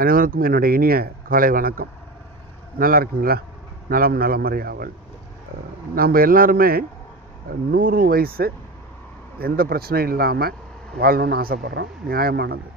அனைவருக்கும் என்னுடைய இனிய காலை வணக்கம். நல்லா இருக்கீங்களா? நலம் நலமறியாவல். நம்ம எல்லாருமே 100 வயசு எந்த பிரச்சனையும் இல்லாமல் வாழணும்னு ஆசைப்பட்றோம், நியாயமானது.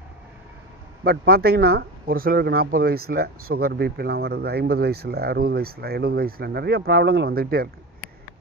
பட் பார்த்திங்கன்னா ஒரு சிலருக்கு 40 வயசில் சுகர் பிபிலாம் வருது, 50 வயசில், 60 வயசில், 70 வயசில் நிறைய ப்ராப்ளங்கள் வந்துக்கிட்டே இருக்குது.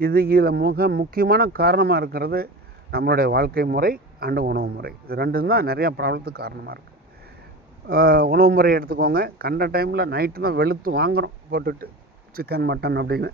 இதில் முக்கியமான காரணமாக இருக்கிறது நம்மளுடைய வாழ்க்கை முறை அண்டு உணவு முறை. இது ரெண்டும் தான் நிறையா ப்ராப்ளத்துக்கு காரணமாக இருக்குது. உணவு முறை எடுத்துக்கோங்க. கண்ட டைமில் நைட்டு தான் வெளுத்து வாங்குகிறோம் போட்டுட்டு சிக்கன் மட்டன் அப்படின்னு.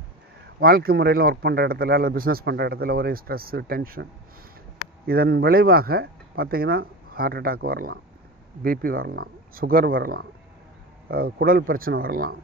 வாழ்க்கை முறையில் ஒர்க் பண்ணுற இடத்துல அல்லது பிஸ்னஸ் பண்ணுற இடத்துல ஒரே ஸ்ட்ரெஸ்ஸு, டென்ஷன். இதன் விளைவாக பார்த்திங்கன்னா ஹார்ட் அட்டாக் வரலாம், பிபி வரலாம், சுகர் வரலாம், குடல் பிரச்சனை வரலாம்,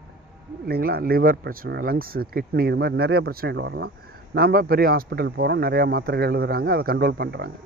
இல்லைங்களா, லிவர் பிரச்சனை, லங்ஸு, கிட்னி, இது மாதிரி நிறையா பிரச்சனைகள் வரலாம். நாம் பெரிய ஹாஸ்பிட்டல் போகிறோம், நிறையா மாத்திரைகள் எழுதுகிறாங்க, அதை கண்ட்ரோல் பண்ணுறாங்க.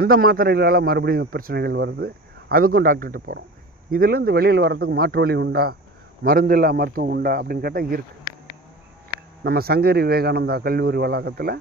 அந்த மாத்திரைகளால் மறுபடியும் பிரச்சனைகள் வருது, அதுக்கும் டாக்டர்கிட்ட போகிறோம். இதிலேருந்து வெளியில் வர்றதுக்கு மாற்று வழி உண்டா, மருந்தில்லா மருத்துவம் உண்டா அப்படின்னு கேட்டால் இருக்குது. நம்ம சங்ககிரி விவேகானந்தா கல்லூரி வளாகத்தில்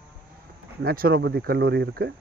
நேச்சுரோபதி கல்லூரி இருக்குது.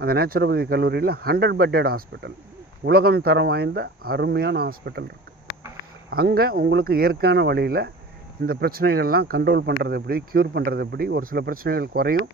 அந்த நேச்சுரோபதி கல்லூரியில் 100 பெட்டட் ஹாஸ்பிட்டல், உலகம் தரம் வாய்ந்த அருமையான ஹாஸ்பிட்டல் இருக்குது. அங்கே உங்களுக்கு இயற்கையான வழியில் இந்த பிரச்சனைகள்லாம் கண்ட்ரோல் பண்ணுறது எப்படி, க்யூர் பண்ணுறது எப்படி, ஒரு சில பிரச்சனைகள் குறையும்,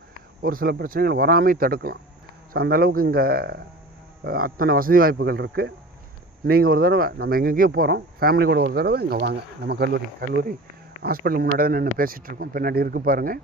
ஒரு சில பிரச்சனைகள் வராமல் தடுக்கலாம். ஸோ அந்தளவுக்கு இங்கே அத்தனை வசதி வாய்ப்புகள் இருக்குது. நீங்கள் ஒரு தடவை, நம்ம எங்கெங்கேயோ போகிறோம், ஃபேமிலி கூட ஒரு தடவை இங்கே வாங்க. நம்ம கல்லூரி ஹாஸ்பிட்டல் முன்னாடி தான் நின்று பேசிகிட்டு இருக்கோம், பின்னாடி இருக்குது பாருங்கள்.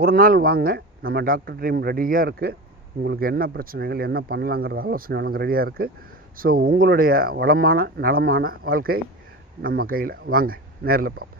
ஒரு நாள் வாங்க, நம்ம டாக்டர் டீம் ரெடியாக இருக்குது. உங்களுக்கு என்ன பிரச்சனைகள், என்ன பண்ணலாங்கிறது ஆலோசனை வழங்க ரெடியாக இருக்குது. ஸோ உங்களுடைய வளமான நலமான வாழ்க்கை நம்ம கையில். வாங்க, நேரில் பார்ப்போம்.